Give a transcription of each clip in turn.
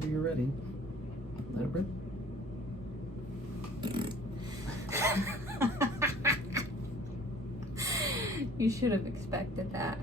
Whenever you're ready. Let it rip. You should have expected that.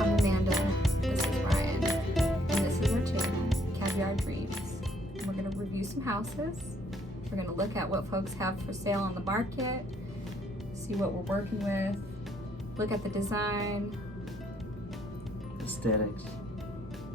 I'm Amanda, this is Brian, and this is our channel, Caviar Dreams. We're going to review some houses. We're going to look at what folks have for sale on the market, see what we're working with, look at the design, Aesthetics.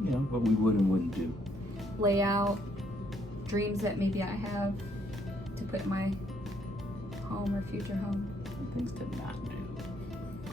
You know, what we would and wouldn't do. layout, dreams that maybe I have to put in my home or future home. And things to not do.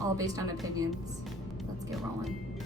All based on opinions. Let's get rolling.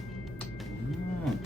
Alright.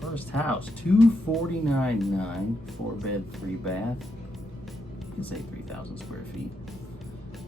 First house, $249.9, 4-bed, 3-bath. You can say 3,000 square feet.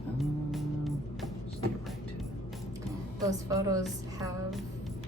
Let's get right to it. Those photos have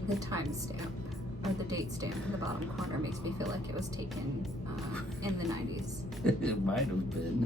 the timestamp or the date stamp in the bottom corner. Makes me feel like it was taken in the 90s. It might have been.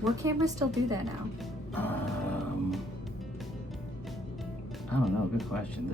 What cameras still do that now? I don't know. Good question.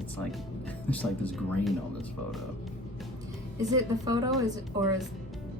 It's like there's like this grain on this photo. Is it the photo or is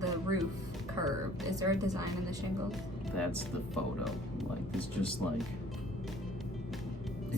the roof curved? Is there a design in the shingles? That's the photo. Like it's just like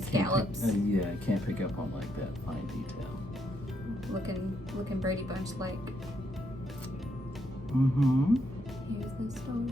Scallops. Yeah, I can't pick up on like that fine detail. Looking Brady Bunch like. Mm-hmm. Here's the story.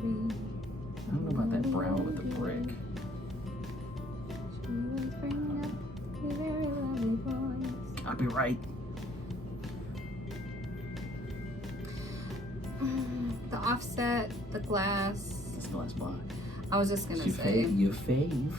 I don't know about that brown with the brick. She was bringing up a very lovely voice. I'll be right. The offset, the glass. That's the last block. I was just gonna say, Your fave.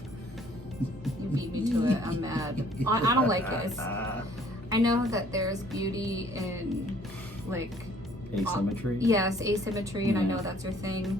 you beat me to it. I'm mad. I don't like it. I know that there's beauty in like Asymmetry. yes, asymmetry, and I Yeah. know that's your thing,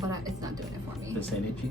but it's not doing it for me. This ain't it, Chief.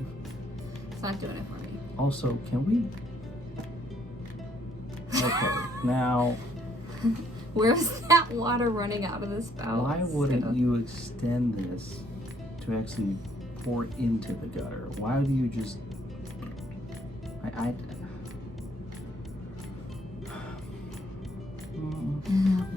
It's not doing it for me. Also, can we? Okay, now Where's that water running out of the spout? why wouldn't you extend this to actually pour into the gutter? Why do you just?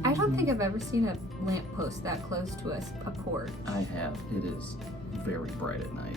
I don't think I've ever seen a lamppost that close to a porch. I have. It is very bright at night.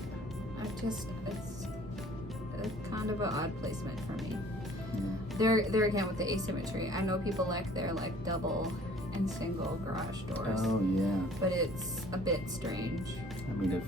It's a kind of an odd placement for me. Yeah. There again with the asymmetry. I know people like their like double and single garage doors, Oh yeah. but it's a bit strange. I mean, if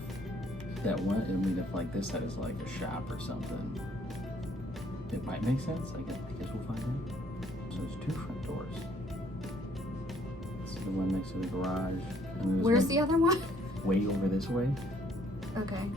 like this side is like a shop or something, it might make sense. I guess we'll find out. So there's 2 front doors. This is the one next to the garage. And there's Where's one the other one? way over this way? Okay.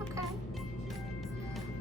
Okay.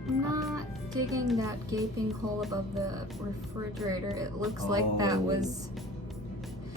I'm not digging that gaping hole above the refrigerator. It looks like that was.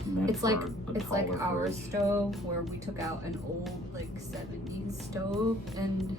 Meant It's like for a it's like taller our fridge. stove where we took out an old like 70s stove and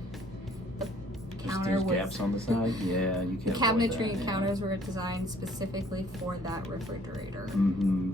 the counter There's was. gaps on the side. Yeah, you The can't. avoid cabinetry that, and yeah. counters were designed specifically for that refrigerator. Mm-hmm.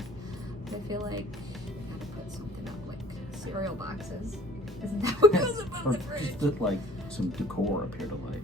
I feel like I gotta put something up like cereal boxes. Isn't that what goes above Or the fridge? just put like some decor up here to like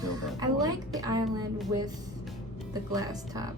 fill that. I void. like the island with the glass top.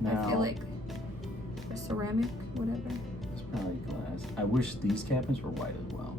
Now, I feel like or ceramic, whatever. it's probably glass. I wish these cabinets were white as well.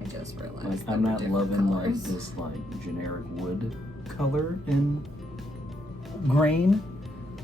I just realized. Like they I'm were not different loving colors. like this like generic wood color and grain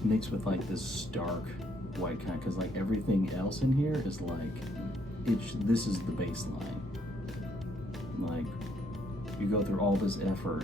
mixed with like this stark white kind, because like everything else in here is like this is the baseline. Like you go through all this effort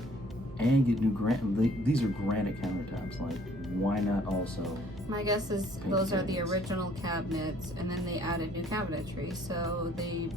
and get new these are granite countertops. Like why not also? My guess is Paint those are the cabinets. original cabinets, and then they added new cabinetry, so they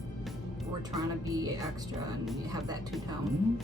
were trying to be extra and have that two-tone.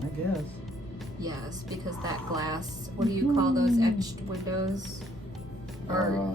I guess. Yes, because that glass, what do you call those etched windows? Or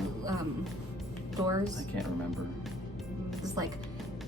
doors? I can't remember. It's like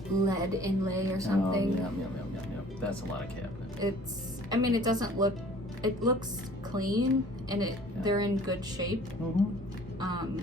lead inlay or something. Oh, yeah. That's a lot of cabinets. I mean, it doesn't look, it looks clean and they're in good shape. Mm-hmm.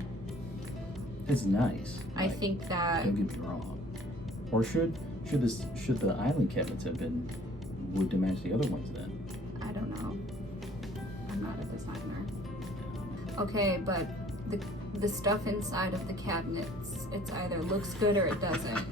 It's nice. I think that Don't get me wrong. Or should the island cabinets have been wood to match the other ones then? I don't know. I'm not a designer. Okay, but the stuff inside of the cabinets, it's either looks good or it doesn't.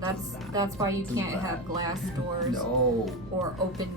That's why you can't have glass doors No. or open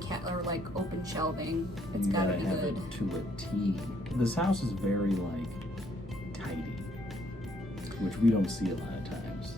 open shelving. It's You gotta gotta be have good. it to a T. This house is very tidy, which we don't see a lot of times.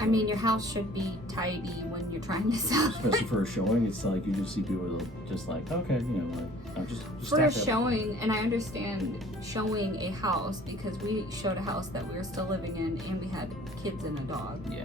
I mean, your house should be tidy when you're trying to sell. Especially for a showing, it's like you just see people just okay, I'm just For a stack up. showing, and I understand showing a house because we showed a house that we were still living in and we had kids and a dog. Yeah.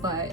But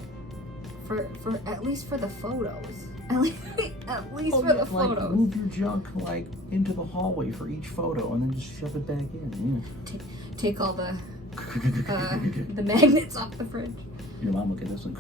for at least for the photos, at least for the photos. Move your junk into the hallway for each photo and then just shove it back in. Take all the magnets off the fridge. Your mom look at this one.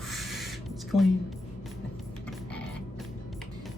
It's clean.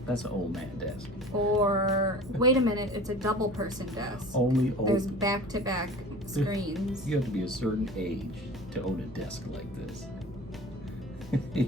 That's an old man desk. Or wait a minute, it's a double person desk. Only old. There's back-to-back screens. You have to be a certain age to own a desk like this.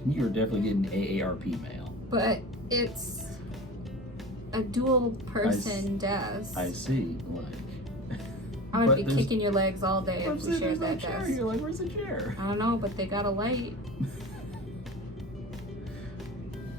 You're definitely getting AARP mail. But it's a dual person desk. I see. I would be kicking your legs all day if we shared that chair. desk. You're like, where's the chair? I don't know, but they got a light.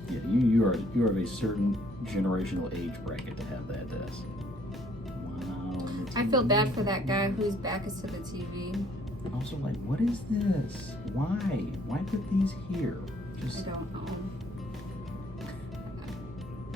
Yeah, you are of a certain generational age bracket to have that desk. Wow. I feel bad for that guy whose back is to the TV. Also, what is this? Why? Why put these here? I don't know.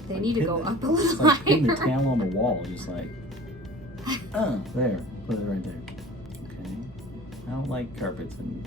They need to go up a It's little like putting the higher. towel on the wall, just there. Put it right there. Okay. I don't like carpets and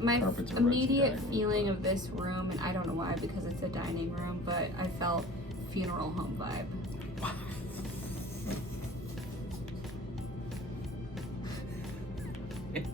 My carpets are immediate red and feeling of this room, and I don't know why because it's a dining room, but I felt funeral home vibe.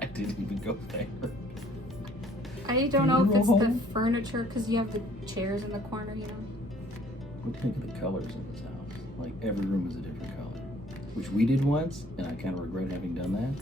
I didn't even go there. I don't know if it's Funeral the home? furniture because you have the chairs in the corner, What do you think of the colors in this house? Every room is a different color, which we did once, and I kind of regret having done that.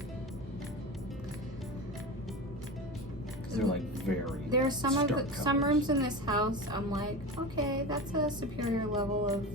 Because they're very. There are some stark some colors. rooms in this house. I'm like, okay, that's a superior level of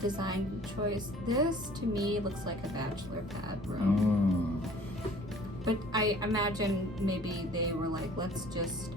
design choice. This to me looks like a bachelor pad room. But I imagine maybe they were like, let's just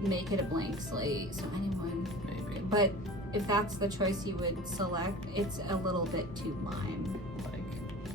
make it a blank slate so anyone. Maybe. But if that's the choice you would select, it's a little bit too lime.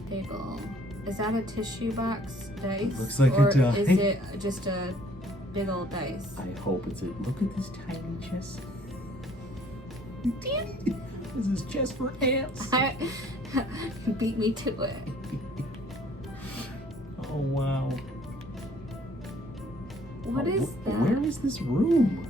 Bagel. Is that a tissue box dice? Looks like or a die. is it just a big old dice? I hope it's it. Look at this tiny chest. This is chest for ants. Beat me to it. Oh wow. What is that? Where is this room?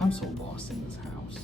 I'm so lost in this house.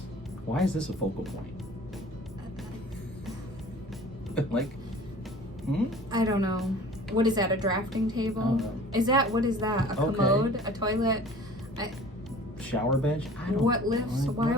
Why is this a focal point? I don't know. What is that? A drafting table? What is that? A commode? A toilet? Shower bench? I don't What lifts? Why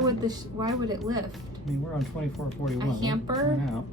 would it lift? I mean, we're on 2441. A hamper? Wow.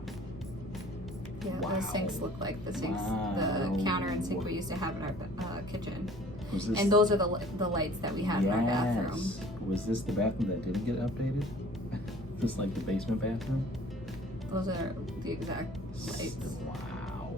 Yeah, Wow. those sinks look like the sinks, the counter and sink we used to have in our kitchen. Was this, And those are the lights that we have in our bathroom. Was this the bathroom that didn't get updated? Just like the basement bathroom? Those are the exact lights. Wow.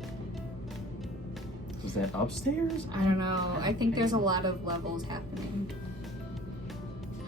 Was that upstairs? I don't know. I think there's a lot of levels happening.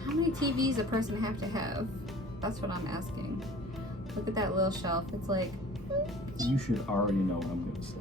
How many TVs a person have to have? That's what I'm asking. Look at that little shelf. It's like... You should already know what I'm going to say.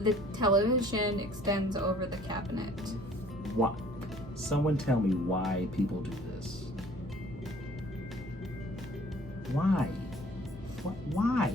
The television extends over the cabinet. What? Someone tell me why people do this. Why? Why?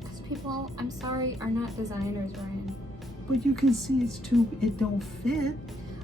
Because people, I'm sorry, are not designers, Ryan. But you can see it don't fit.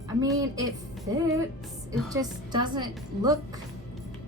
I mean, it fits. It just doesn't look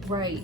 right.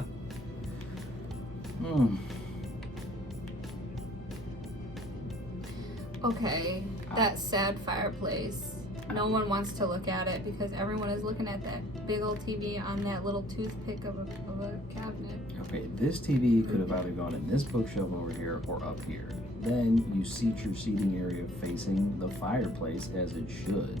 Okay, that sad fireplace. No one wants to look at it because everyone is looking at that big old TV on that little toothpick of a cabinet. Okay, this TV could have either gone in this bookshelf over here or up here. Then you seat your seating area facing the fireplace as it should.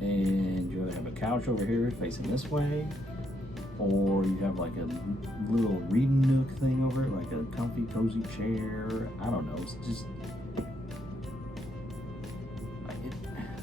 And you either have a couch over here facing this way, or you have like a little reading nook thing over it, like a comfy, cozy chair. I don't know. It's just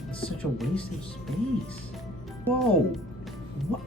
it's such a waste of space. Whoa! What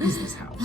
is this house?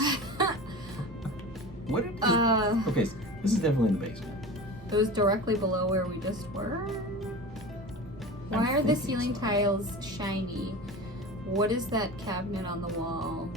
Okay, so this is definitely in the basement. It was directly below where we just were. Why are the ceiling tiles shiny? What is that cabinet on the wall?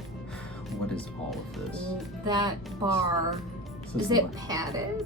What is all of this? That bar. Is it padded?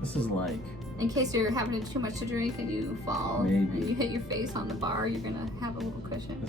This is like... In case you're having too much to drink and you fall and you hit your face on the bar, you're gonna have a little cushion.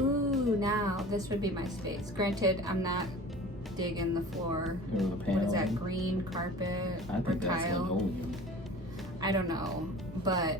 Ooh, now this would be my space. Granted, I'm not digging the floor. Or the panel. What is that, green carpet I think or that's tile? linoleum. I don't know, but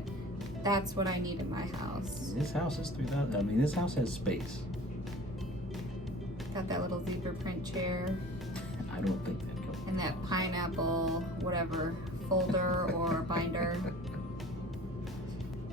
that's what I need in my house. This house is 3,000. I mean, this house has space. Got that little zebra print chair. I don't think that goes. And that pineapple, whatever, folder or binder.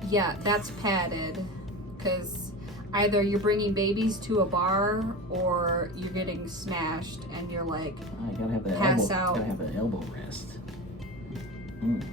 Yeah, that's padded, because either you're bringing babies to a bar or you're getting smashed and you're like, I gotta have that pass elbow. out. Gotta have that elbow rest. Mm.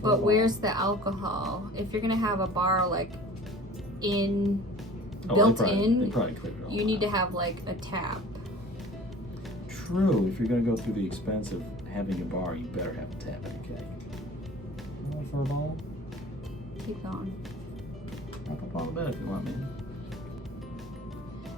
But where's the alcohol? If you're gonna have a bar like built in, they probably cleared it all you need to out. have like a tap. True, if you're gonna go through the expense of having a bar, you better have a tap in your cake. You want for a ball? Keep going. Hop up on the bed if you want, man.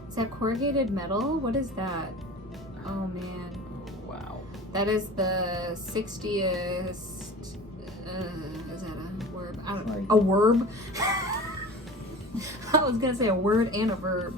Is that corrugated metal? What is that? Oh man. Oh, wow. That is the 60th. Is that a word? I don't know. A verb? I was gonna say a word and a verb.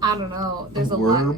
I don't know. There's a lot.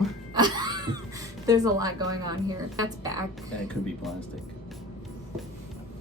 There's a lot going on here. That's back. And it could be plastic.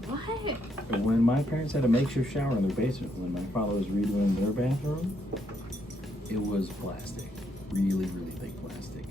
What? When my parents had a makeshift shower in their basement, when my father was redoing their bathroom, it was plastic. Really, really thick plastic.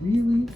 Really?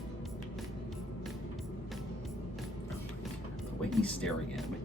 The way he's staring at me.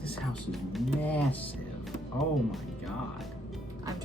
This house is massive. Oh my god.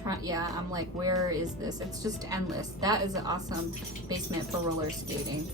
I'm like, where is this? It's just endless. That is an awesome basement for roller skating.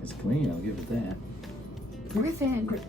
It's clean, I'll give it that. Griffin. Can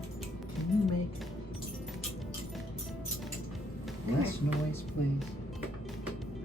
you make less noise, please?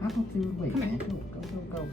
How about the wait? Come here. Go.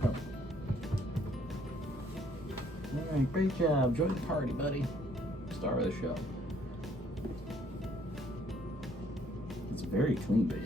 Alright, great job. Join the party, buddy. Star of the show. It's very clean, but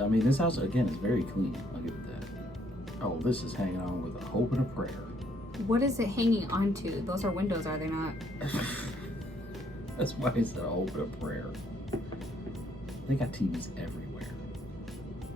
I mean, this house, again, is very clean. I'll give it that. Oh, this is hanging on with a hope and a prayer. What is it hanging onto? Those are windows, are they not? That's why it's a hope and a prayer. They got TVs everywhere.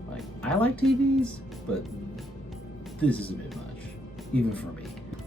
Like, I like TVs, but this is a bit much, even for me.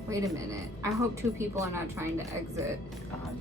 Wait a minute. I hope two people are not trying to exit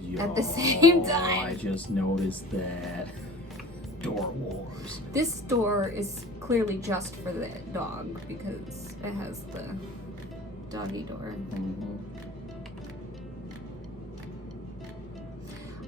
Yo, at the same time. I just noticed that. Door wars. This door is clearly just for the dog because it has the doggy door. Mm-hmm.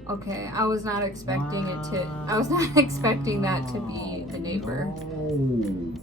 Okay, I was not expecting it to. I was not expecting that to be the neighbor. No.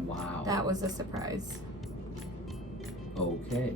Wow. That was a surprise. Okay.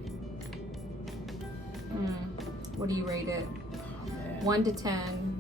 What do you rate it? Oh, man. 1 to 10.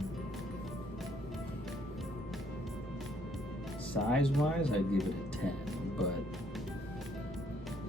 Size-wise, I'd give it a 10, but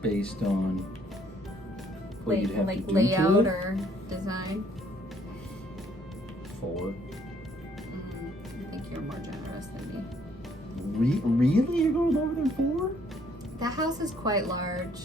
based on what you'd have like to do layout to it, or design. 4. I think you're more generous than me. Really? You're going lower than 4? That house is quite large,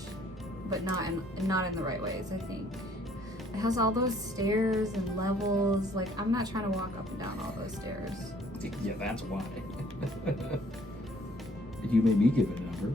but not in the right ways, I think. It has all those stairs and levels. Like, I'm not trying to walk up and down all those stairs. Yeah, that's why. You made me give it a number.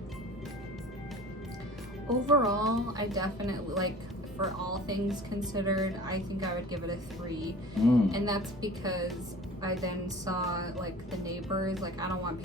Overall, I definitely, like, for all things considered, I think I would give it a 3. And that's because I then saw like the neighbors. Like I don't want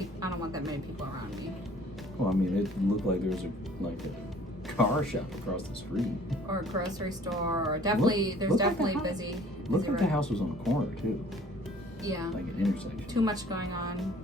that many people around me. Well, I mean, it looked like there was a car shop across the street. Or a grocery store, or definitely there's definitely busy. Look like the house was on the corner too. Yeah. Like an intersection. Too much going on.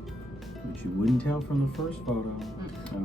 Which you wouldn't tell from the first photo.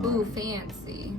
Ooh, fancy.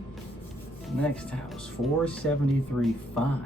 Next house, 473.5.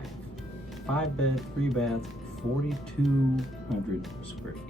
5 bed, 3 bath, 4,200 square feet.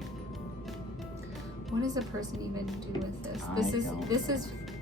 What does a person even do with this?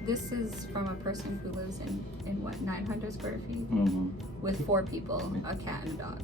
This is from a person who lives in what, 900 square feet? With 4 people, a cat and a dog.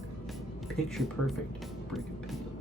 Picture perfect brick appeal.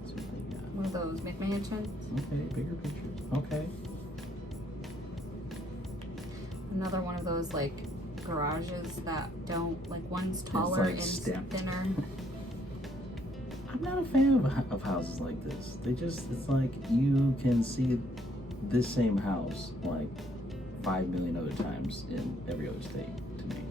That's what they got. One of those McMansions. Okay, bigger pictures. Okay. Another one of those like garages that don't, like one's taller like and stepped. thinner. I'm not a fan of houses like this. It's like you can see this same house like 5 million other times in every other state to me.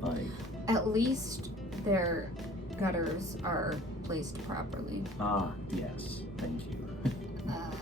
Like, at least their gutters are placed properly. Ah, yes, thank you.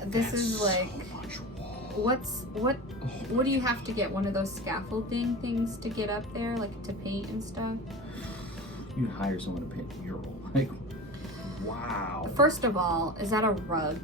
This is like, so much wall. what do you have to get? One of those scaffolding things to get up there, like to paint and stuff? You'd hire someone to paint a mural. Like, wow. First of all, is that a rug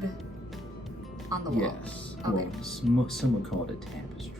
on the wall? Yes. Okay. Well, some would call it a tapestry.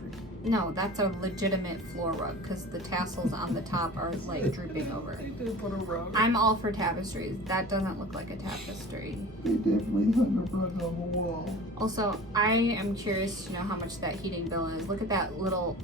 No, that's a legitimate floor rug because the tassels on the top are like drooping over. They did put a rug. I'm all for tapestries. That doesn't look like a tapestry. They definitely hung a rug on the wall. Also, I am curious to know how much that heating bill is. Look at that little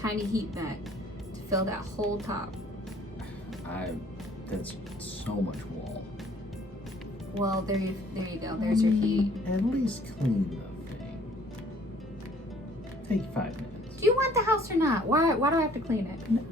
tiny heat vent to fill that whole top. That's so much wall. Well, there you go. There's your heat. At least clean the thing. Take 5 minutes. Do you want the house or not? Why do I have to clean it? No.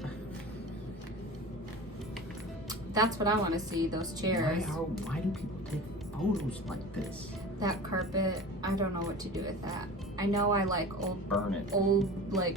That's what I want to see. Those chairs. Why do people take photos like this? That carpet. I don't know what to do with that. I know I like Burn it. old like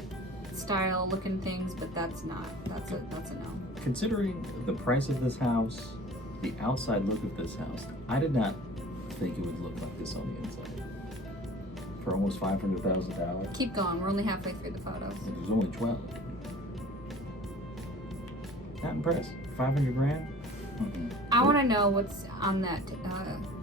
style looking things, but that's a no. Considering the price of this house, the outside look of this house, I did not think it would look like this on the inside. For almost $500,000. Keep going. We're only halfway through the photos. It was only 12. Not impressed. 500 grand? I want to know what's on that.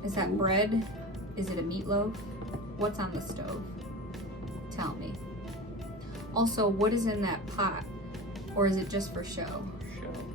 Is that Ooh. bread? Is it a meatloaf? What's on the stove? Tell me. Also, what is in that pot? Or is it just for show?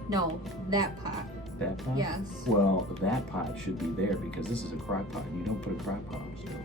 No, that pot. That pot? Yes. Well, that pot should be there because this is a crock pot. You don't put a crock pot on the stove.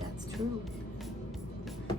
That's true.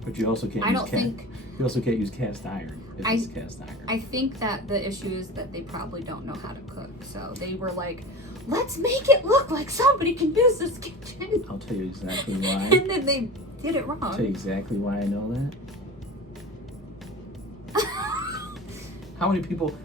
But you also can't you also can't use cast iron. It's cast iron. I think that the issue is that they probably don't know how to cook. So they were like, let's make it look like somebody can use this kitchen. I'll tell you exactly why. And then they did it wrong. I'll tell you exactly why I know that. How many people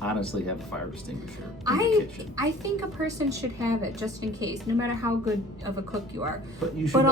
honestly have a fire extinguisher in the kitchen? I think a person should have it just in case, no matter how good of a cook you are. But you should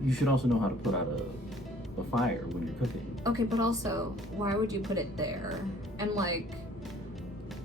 you should also know how to put out a fire when you're cooking. Okay, but also, why would you put it there? And like,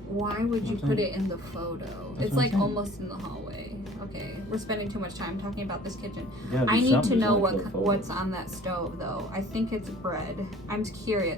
why would you put it in the photo? It's like almost in the hallway. Okay, we're spending too much time talking about this kitchen. I need to know what's on that stove though. I think it's bread. I'm curious.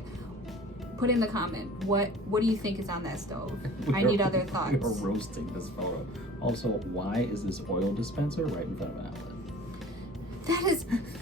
Put in the comment, what do you think is on that stove? I need other thoughts. We're roasting this photo. Also, why is this oil dispenser right in front of an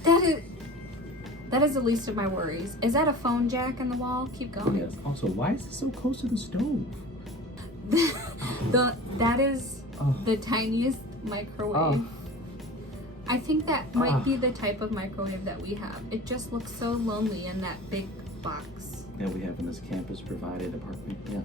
outlet? That is the least of my worries. Is that a phone jack in the wall? Keep going. Yes. Also, why is this so close to the stove? That is the tiniest microwave. I think that might be the type of microwave that we have. It just looks so lonely in that big box. That we have in this campus provided apartment. Yes.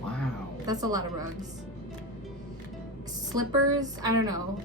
Wow. That's a lot of rugs. Slippers, I don't know.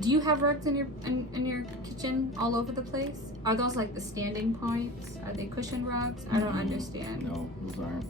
Do you have rugs in your kitchen all over the place? Are those like the standing points? Are they cushion rugs? I don't understand. No, those aren't.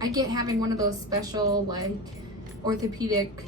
I get having one of those special like orthopedic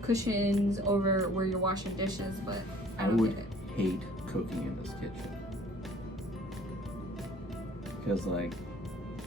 cushions over where you're washing dishes, but I don't get it. Hate cooking in this kitchen. Because like,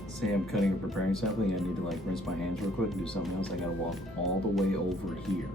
say I'm cutting or preparing something, I need to like rinse my hands real quick and do something else. I gotta walk all the way over here.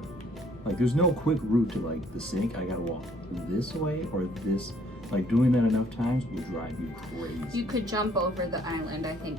Like there's no quick route to like the sink. I gotta walk this way or this. Like doing that enough times will drive you crazy. You could jump over the island, I think.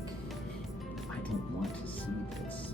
I don't want to see this.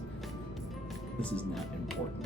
This is not important.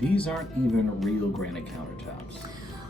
These aren't even real granite countertops.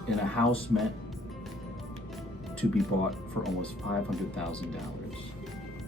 In a house meant to be bought for almost $500,000.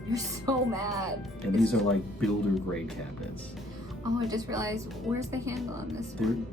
You're so mad. And these are like builder grade cabinets. Oh, I just realized, where's the handle on this They're, one?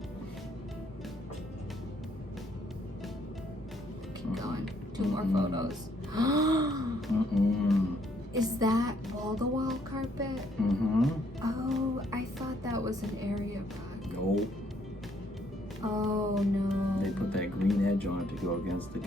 Keep going. 2 more photos. Is that wall-to-wall carpet? Oh, I thought that was an area rug. No. Oh no. They put that green edge on it to go against the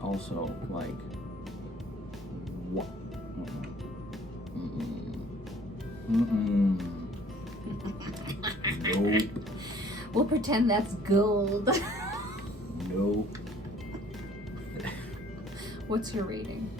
Also, like, what? Nope. We'll pretend that's gold. Nope. What's your rating?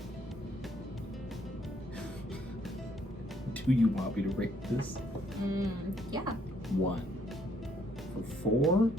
Do you want me to rate this? Yeah. 1. For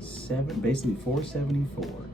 4.7, basically 4.74.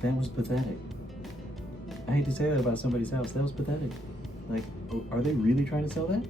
That was pathetic. I hate to say that about somebody's house. That was pathetic. Like, are they really trying to sell that?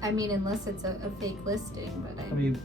I mean, unless it's a fake listing, but I mean,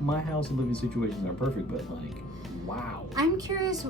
my house and living situations are perfect, but like, wow. I'm curious.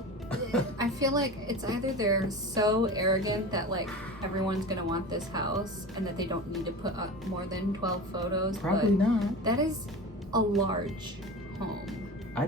I feel like it's either they're so arrogant that like everyone's gonna want this house and that they don't need to put up more than 12 photos. Probably not. That is a large home. I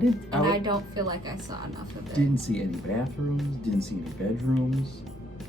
don't feel like I saw enough of it. Didn't see any bathrooms, didn't see any bedrooms,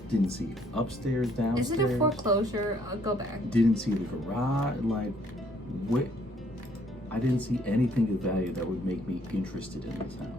didn't see upstairs, downstairs. Is it a foreclosure? I'll go back. Didn't see the garage, like, what? I didn't see anything of value that would make me interested in this house.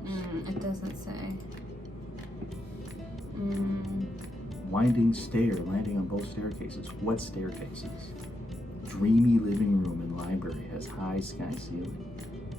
It doesn't say. Winding stair, landing on both staircases. What staircases? Dreamy living room and library has high sky ceiling.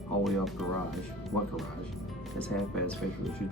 Hallway off garage. What garage? Has half bath space for the shoe.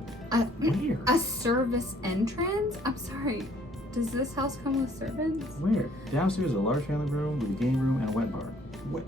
Where? A service entrance? I'm sorry. Does this house come with servants? Where? Downstairs is a large family room with a game room and a wet bar. What?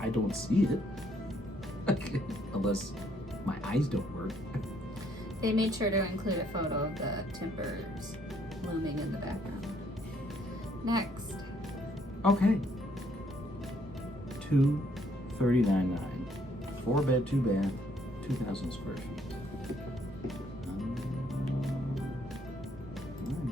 I don't see it. Unless my eyes don't work. They made sure to include a photo of the timbers looming in the background. Next. Okay. 239.9. 4 bed, 2 bath, 2,000 square feet.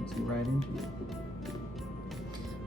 Let's get right into it.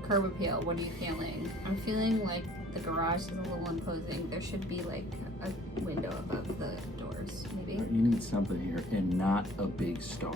Curb appeal, what are you feeling? I'm feeling like the garage is a little imposing. There should be like a window above the doors, maybe. You need something here and not a big star.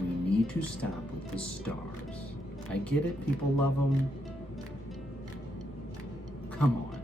We need to stop with the stars. I get it, people love them. Come on.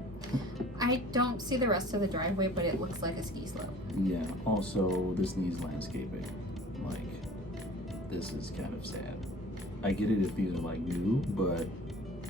I don't see the rest of the driveway, but it looks like a ski slope. Yeah, also this needs landscaping. Like, this is kind of sad. I get it if these are like new, but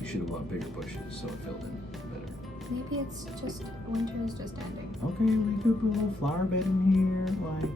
you should have bought bigger bushes so it filled in better. Maybe it's just, winter is just ending. Okay, we could put a little flower bed in here, like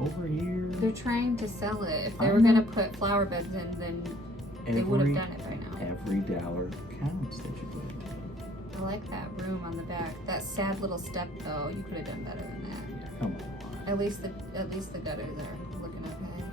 over here. They're trying to sell it. If they were gonna put flower beds in, then they would have done it by now. Every dollar counts that you put into it. I like that room on the back. That sad little step though, you could have done better than that. Yeah, come on. At least the gutters are looking okay.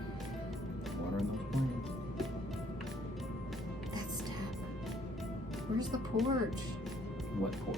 Water in those plants. That step. Where's the porch? What porch?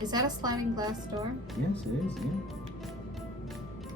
Is that a sliding glass door? Yes, it is, yeah.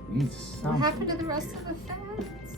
We need something. What happened to the rest of the fence?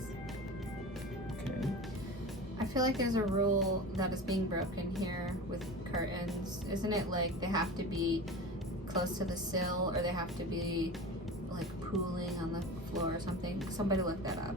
Okay. I feel like there's a rule that is being broken here with curtains. Isn't it like they have to be close to the sill or they have to be like pooling on the floor or something? Somebody look that up.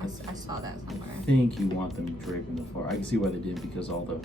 I saw that somewhere. I think you want them draping the floor. I can see why they did because all the,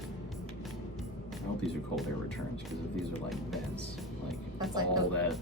I hope these are cold air returns because if these are like vents, like that's like all that.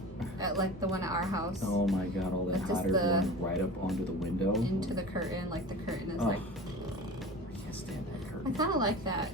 Like the one at our house. Oh my God, all that hot air going right up onto the window. Into the curtain, like the curtain is like. I can't stand that I curtain. kind of like that.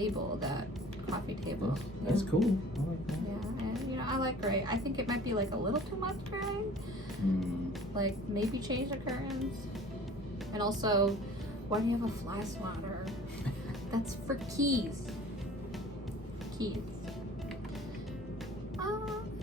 table, that coffee table. That's Yeah. cool. I like that. Yeah, and you know, I like gray. I think it might be like a little too much gray. Like maybe change the curtains. And also, why do you have a fly swatter? That's for keys. Keys. I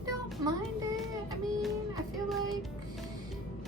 don't mind it. I mean, I feel like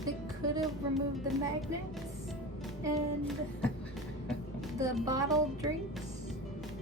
they could have removed the magnets and the bottled drinks.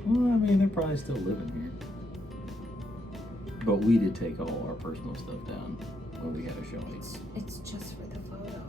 Well, I mean, they're probably still living here. But we did take all our personal stuff down when we had a showing. It's just for the photo.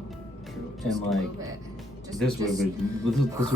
True. Just And like, move it. this would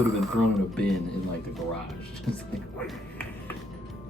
have been thrown in a bin in like the garage. Just like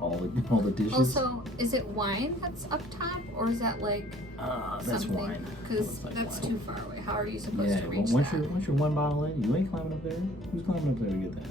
all the dishes. Also, is it wine that's up top, or is that like that's something? wine. Because That looks like that's wine. too far away. How are you supposed Yeah, to well, reach once that? you're one bottle in, you ain't climbing up there. Who's climbing up there to get that?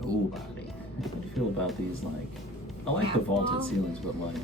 Nobody. How do you feel about these? Like, I like the vaulted Well, ceilings, but like,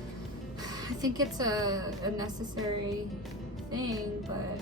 I think it's a necessary thing, but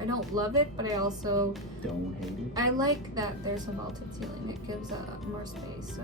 I don't love it, but I also don't hate it. I like that there's a vaulted ceiling. It gives more space. So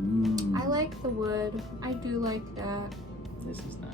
Ooh, I like the wood. I do like that. this is nice.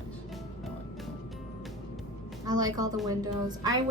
I like that. I like all the windows. I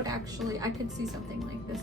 could see something like this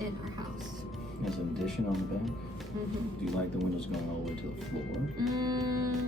in our house. There's an addition on the back. Mm-hmm. Do you like the windows going all the way to the floor,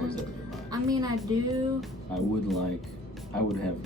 or is that a bit much? I mean, I do. I would have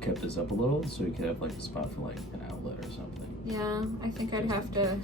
kept this up a little so you could have like a spot for like an outlet or something. Yeah, I think I'd have to.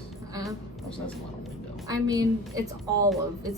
Also, that's a lot of window. I mean, it's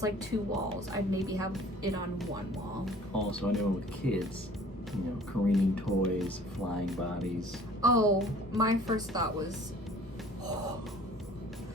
like 2 walls. I'd maybe have it on 1 wall. Also, anyone with kids, you know, careening toys, flying bodies. Oh, my first thought was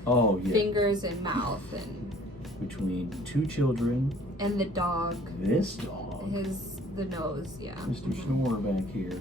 Oh yeah. fingers and mouth Between 2 children, and the dog. this dog, The nose, yeah. Mr. Snorer back here,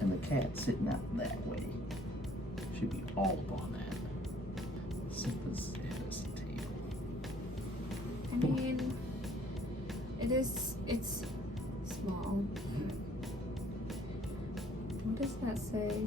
and the cat sitting out that way. Should be all up on that. Set this at a table. I mean, it's small. What does that say?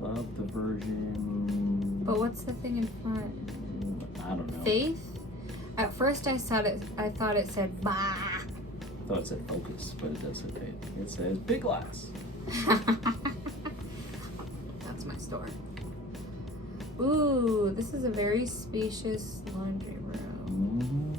Love the version. But what's the thing in front? I don't know. Faith? At first I thought it said bah. I thought it said focus, but it does say faith. It says big glass. That's my store. Ooh, this is a very spacious laundry room.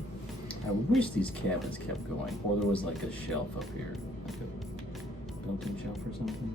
I wish these cabinets kept going, or there was like a shelf up here, like a built-in shelf or something.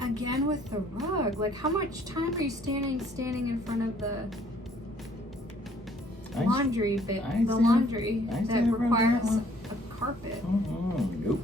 Again with the rug. Like, how much time are you standing in front of the laundry bit? The laundry that requires a carpet. Nope.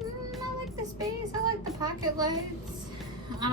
I like the space. I like the pocket lights. I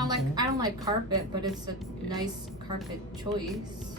don't like carpet, but it's a nice carpet choice.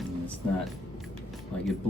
And it's not like it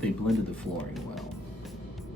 they blended the flooring well.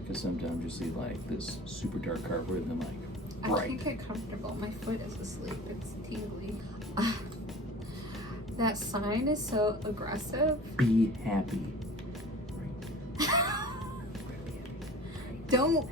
Because sometimes you see like this super dark carpet and then like I bright. can't get comfortable. My foot is asleep. It's tingly. That sign is so aggressive. Be happy. Don't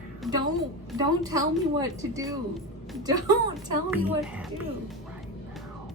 tell me what to do. Don't tell me what to do. Right now.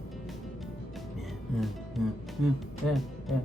Yeah.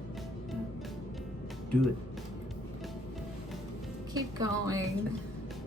Do it. Keep going.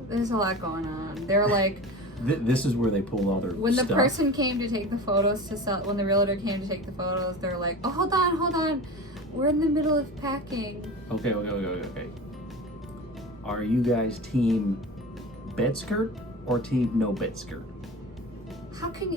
There's a lot going on. They're like, This is where they pull all their when the stuff. person came to take the photos to sell, when the realtor came to take the photos, they're like, oh, hold on. We're in the middle of packing. Okay. Are you guys team bed skirt or team no bed skirt? How can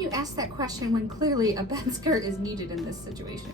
you ask that question when clearly a bed skirt is needed in this situation?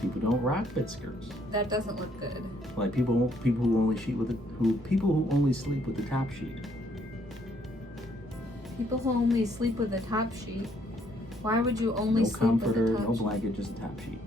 People don't rock bed skirts. That doesn't look good. Like people who only sleep with the top sheet. People who only sleep with the top sheet. Why would you only No sleep comforter, with the top no sheet? blanket, just a top sheet.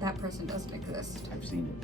That person doesn't exist. I've seen it.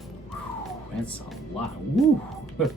That's a lot. Woo. I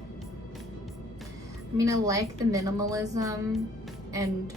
mean, I like the minimalism, and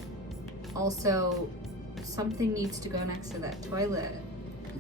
also something needs to go next to that toilet.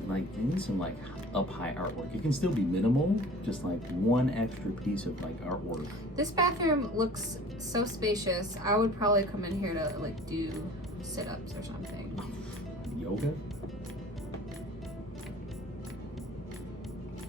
Like they need some like up high artwork. It can still be minimal, just like one extra piece of like artwork. This bathroom looks so spacious. I would probably come in here to like do sit-ups or something. Yoga?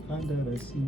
Under the sea.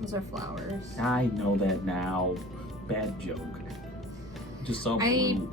Those are flowers. I know that now. Bad joke. Just saw blue.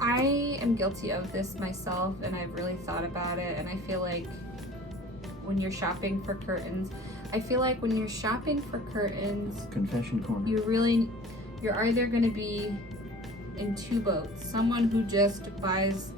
I am guilty of this myself, and I've really thought about it, and I feel like when you're shopping for curtains, Confession corner. you're either going to be in two boats. Someone who just buys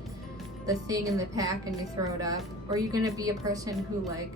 the thing in the pack and you throw it up, or you're going to be a person who like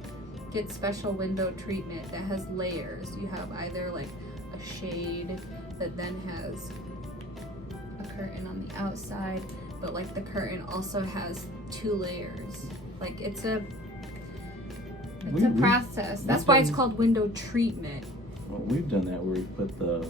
gets special window treatment that has layers. You have either like a shade that then has a curtain on the outside, but like the curtain also has 2 layers. Like it's a process. That's why it's called window treatment. Well, we've done that where we put the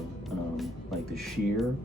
like the sheer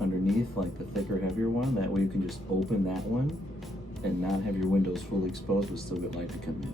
underneath, like the thicker, heavier one. That way you can just open that one and not have your windows fully exposed, but still get light to come in.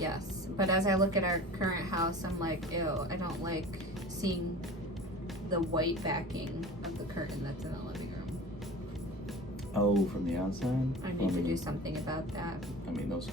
Yes, but as I look at our current house, I'm like, ew, I don't like seeing the white backing of the curtain that's in the living room. Oh, from the outside? I need to do something about that. I mean, those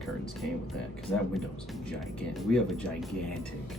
curtains came with that, because that window is gigantic. We have a gigantic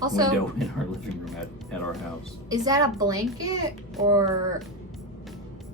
window in our living room at our house. Is that a blanket, or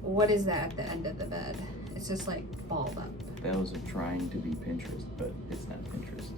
what is that at the end of the bed? It's just like balled up. That was trying to be Pinterest, but it's not Pinterest.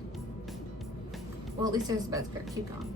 Well, at least there's a bed square. Keep going.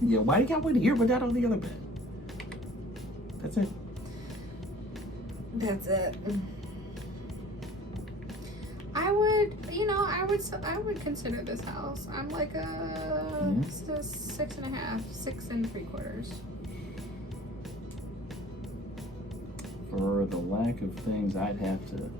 Yeah, why do you got one here but not on the other bed? That's it. That's it. I would consider this house. I'm like a 6.5, 6 3/4. For the lack of things I'd have to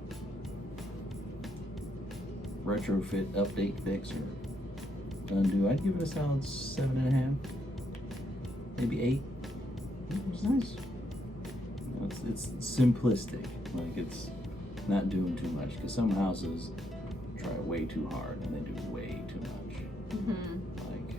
retrofit, update, fix, or undo, I'd give it a solid 7.5, maybe 8. It's nice. You know, it's simplistic. Like, it's not doing too much, because some houses try way too hard and they do way too much. Mm-hmm. Like,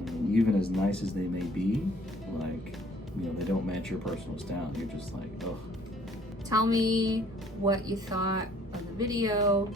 I mean, even as nice as they may be, like, you know, they don't match your personal style. You're just like, ugh. Tell me what you thought of the video.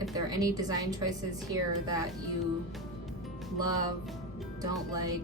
If there are any design choices here that you love, don't like.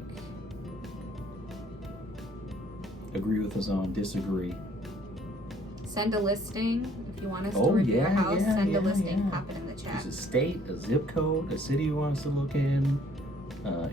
Agree with us on, disagree. Send a listing. If you want us to review your house, send a listing, pop it in the chat. There's a state, a zip code, a city you want us to look in,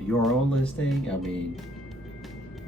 your own listing. I mean,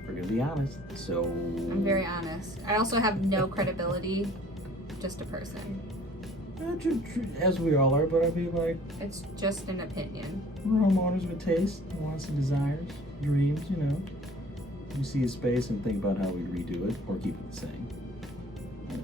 we're gonna be honest. So I'm very honest. I also have no credibility, just a person. As we all are, but I mean, like, it's just an opinion. We're homeowners with taste, wants and desires, dreams, you know. You see a space and think about how we redo it or keep it the same.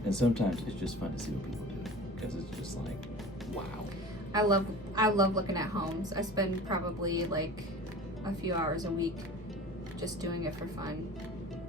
And sometimes it's just fun to see what people do, because it's just like, wow. I love looking at homes. I spend probably like a few hours a week just doing it for fun.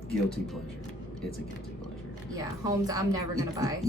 Guilty pleasure. It's a guilty pleasure. Yeah, homes I'm never gonna buy,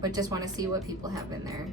but just want to see what people have in there.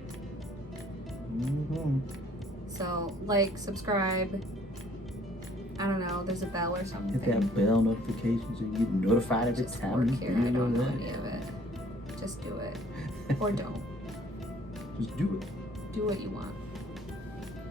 Mm-hmm. So like, subscribe. I don't know, there's a bell or something. Hit that bell notification so you get notified every just time. Just work here, I don't know any of it. Just do it. Or don't. Just do it. Do what you want.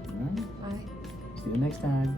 Alright. Bye. See you next time.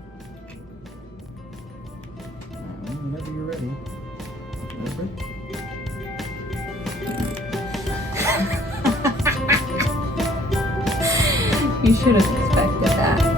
Whenever you're ready. You should have expected that.